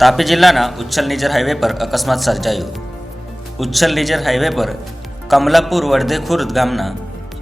તાપી જિલ્લાના ઉચ્છલ નીજર હાઈવે પર અકસ્માત સર્જાયો। ઉચ્છલ નીજર હાઈવે પર કમલાપુર વડદે ખુર્દ ગામના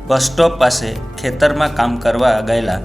બસ સ્ટોપ પાસે ખેતરમાં કામ કરવા ગયેલા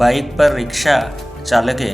બાઇક પર રિક્ષા ચાલકે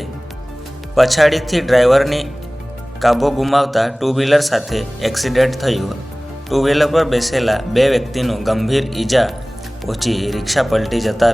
પછાડીથી ડ્રાઈવરની કાબુ ગુમાવતા ટુ વ્હીલર સાથે એક્સિડન્ટ થયું। ટુ વ્હીલર પર બેસેલા બે વ્યક્તિનું ગંભીર ઈજા પહોંચી રિક્ષા પલટી જતા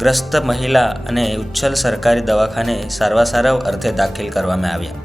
ગ્રસ્ત મહિલા અને ઉચ્છલ સરકારી દવાખાને સારવાર અર્થે દાખલ કરવામાં આવ્યા।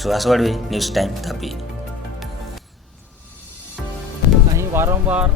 Suhas Vadvi, news time, Tapi. અહીં વારંવાર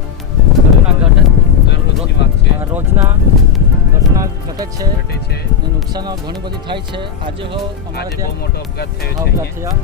રોજના ઘટના ઘટે છે અને નુકસાન ઘણી બધી થાય છે। આજે અમારે ત્યાં મોટો અપઘાત થયા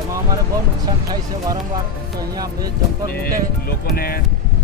એમાં અમારે બહુ નુકસાન થાય છે વારંવાર। તો અહીંયા બે જમ્પર મૂકે લોકોને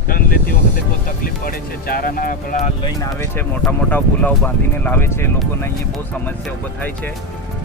ટર્ન લેતી વખતે બહુ તકલીફ પડે છે। ચારાના પેલા લઈને આવે છે, મોટા મોટા પુલાવ બાંધીને લાવે છે, લોકોને અહીંયા બહુ સમસ્યા ઊભી થાય છે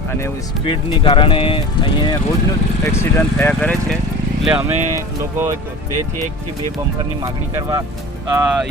અને સ્પીડની કારણે અહીંયા રોજનું એક્સિડન્ટ થયા કરે છે। એટલે અમે લોકો 2 થી 1 બમ્પરની માગણી કરવા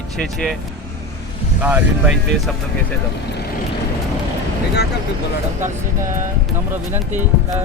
ઈચ્છે છીએ। અરવિંદભાઈ 2 શબ્દો કહેશે તમે। સરકારશ્રીને નમ્ર વિનંતી કે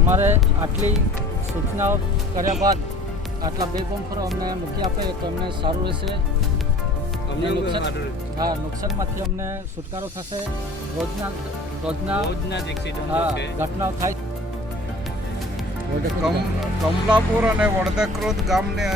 અમારે આટલી સૂચનાઓ કર્યા બાદ આટલા 2 બમ્પરો અમને મૂકી આપે તો અમને સારું રહેશે। નુકસાનમાંથી અમને છુટકારો થશે। રોજના જ એક્સિડન્ટ ઘટનાઓ થાય। કમલાપુર અને વડદેખુર્દ ગામને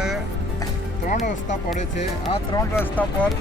3 રસ્તા પડે છે। આ 3 રસ્તા પર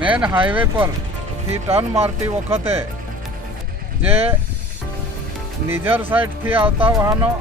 મેન હાઈવે પરથી ટર્ન મારતી વખતે જે નીજર સાઈડથી આવતા વાહનો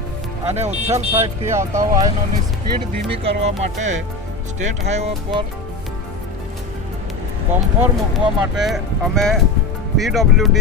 અને ઉચ્છલ સાઈડથી આવતા વાહનોની સ્પીડ ધીમી કરવા માટે સ્ટેટ હાઈવે પર બમ્પર મૂકવા માટે અમે PWD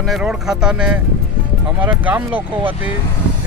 અને રોડ ખાતાને અમારા ગામ લોકો વતી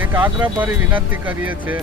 એક આગ્રહભરી વિનંતી કરીએ છીએ।